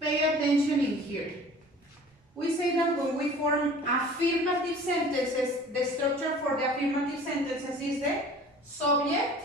pay attention in here. We say that when we form affirmative sentences, the structure for the affirmative sentences is the subject,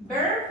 verb,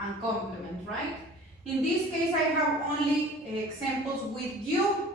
and complement, right? In this case, I have only examples with you.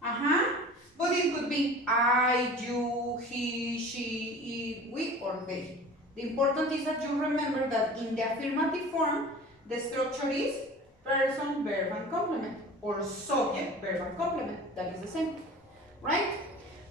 But it could be I, you, he, she, it, we, or they. The important is that you remember that in the affirmative form, the structure is person, verb, and complement, or subject, verb, and complement. That is the same, right?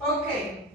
Okay.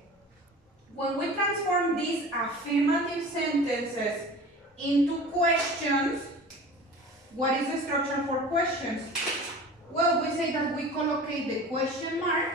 When we transform these affirmative sentences into questions, what is the structure for questions? Well, we say that we collocate the question mark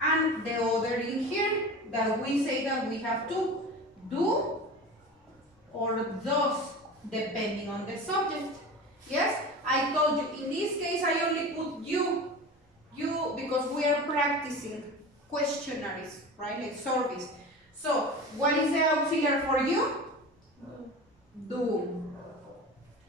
and the other in here, that we say that we have to do or does, depending on the subject. Yes, I told you, in this case, I only put you, because we are practicing questionnaires, right, like surveys. So, what is the auxiliary for you? Do.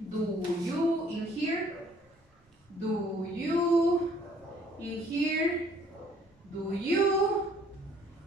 Do you in here? Do you in here? Do you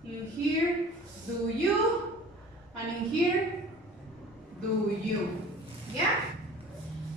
in here? Do you? And in here? Do you? Yeah?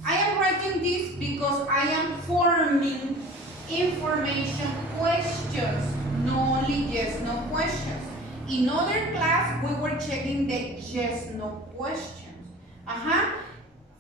I am writing this because I am forming information questions, not only yes-no questions. In other class, we were checking the yes-no questions.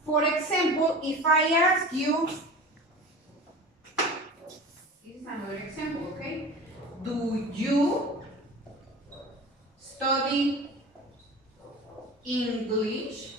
For example, if I ask you, this is another example, okay? Do you study English?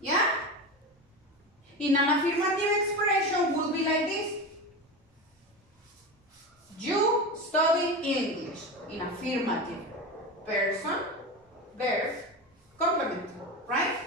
Yeah? In an affirmative expression will be like this. You study English. In affirmative. Person, verb, complement, right?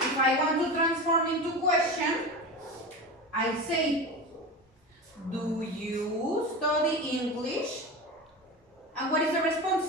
If I want to transform into question, I say, do you study English? And what is the response?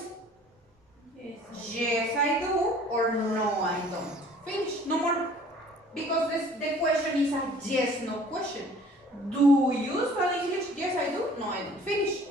Yes. Yes, I do, or no, I don't. Finish, no more. Because the question is a yes-no question. Do you study English? Yes, I do. No, I don't. Finish.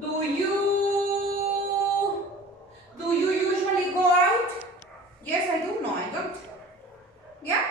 Do you usually go out? Yes, I do. No, I don't. Yeah?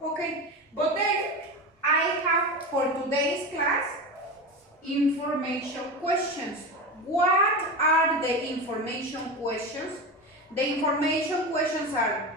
Okay. But then I have for today's class information questions. What are the information questions? The information questions are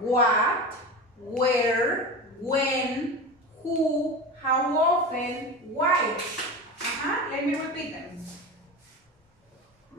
what, where, when, who, how often, why. Let me repeat them.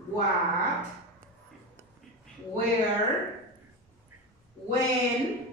What, where, when,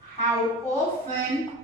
how often,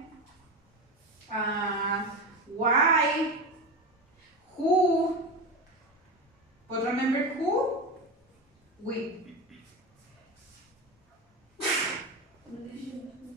why, who, but remember who? We.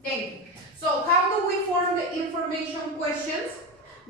Thank you. So how do we form the information questions?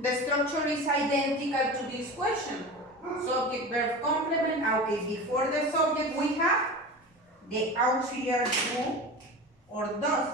The structure is identical to this question. Subject, verb, complement. Okay, before the subject we have the auxiliary do or does.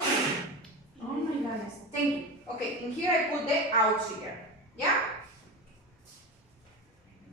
Oh my goodness. Thank you. Okay, in here I put the auxiliary. Yeah?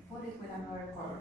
Put it with another color.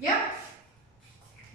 Yeah?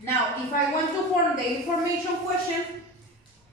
Now, if I want to form the information question,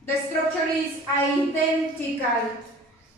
the structure is identical.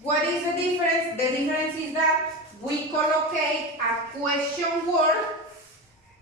What is the difference? The difference is that we collocate a question word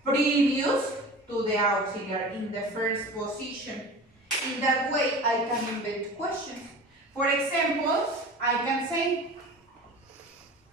previous to the auxiliary in the first position. In that way, I can invent questions. For example, I can say,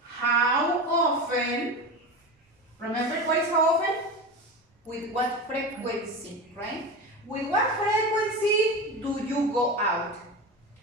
how often, remember what is how often? With what frequency, right? With what frequency do you go out?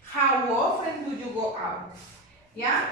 How often do you go out? Yeah?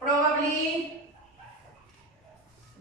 Probably,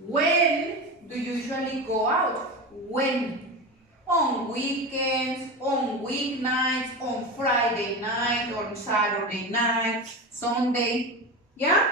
when do you usually go out? When? On weekends, on weeknights, on Friday night, on Saturday night, Sunday. Yeah?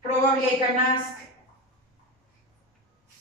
Probably I can ask,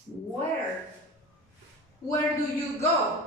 where? Where do you go?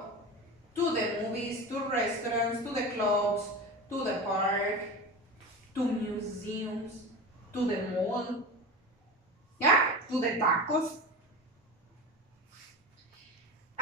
To the movies, to restaurants, to the clubs, to the park, to museums, to the mall. Yeah? To the tacos.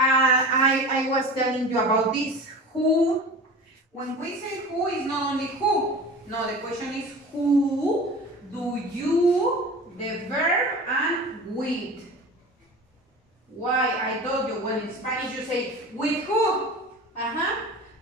I was telling you about this. Who, when we say who, is not only who. No, the question is who do you, the verb, and with. Why? I told you, when in Spanish you say, with who?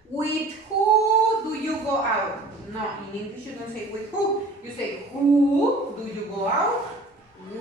With who do you go out? No, in English you don't say with who. You say, who do you go out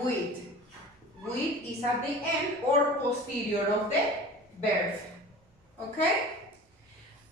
with? With is at the end or posterior of the verb. Okay?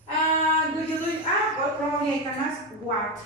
Do you do, well, probably I can ask what?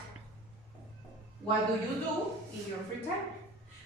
What do you do in your free time?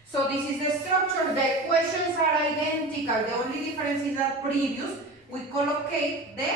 So this is the structure. The questions are identical. The only difference is that previous we collocate the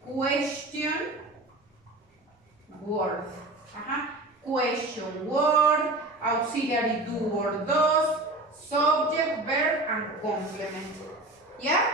question word. Question word, auxiliary do or does, subject, verb, and complement. Yeah?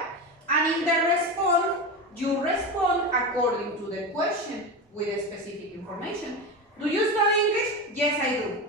And in the response, you respond according to the question with a specific information. Do you study English? Yes, I do.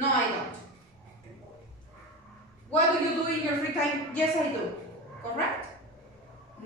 No, I don't. What do you do in your free time? Yes, I do. Correct?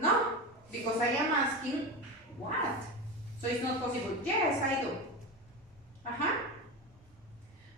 No, because I am asking what? So it's not possible. Yes, I do.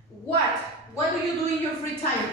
What? What do you do in your free time?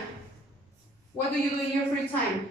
What do you do in your free time?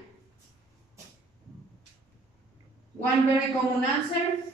One very common answer.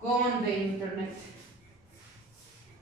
Go on the internet.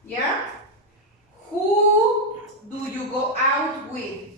Yeah? Who do you go out with?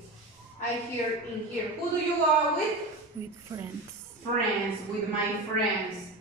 I hear in here. Who do you go out with? With friends. Friends, with my friends.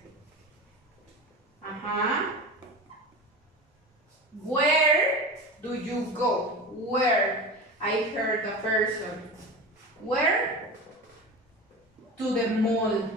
Where do you go? Where? I heard the person. Where? To the mall.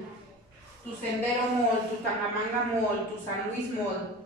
To Sendero Mall, to Tangamanga Mall, to San Luis Mall.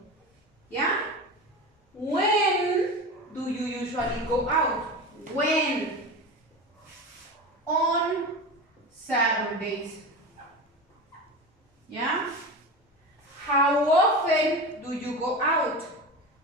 Yeah? When do you usually go out? When? On Saturdays. Yeah? How often do you go out?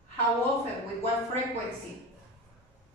How often? With what frequency?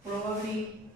Probably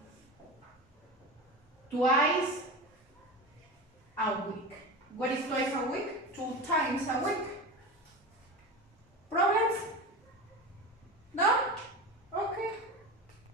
twice a week. What is twice a week? 2 times a week.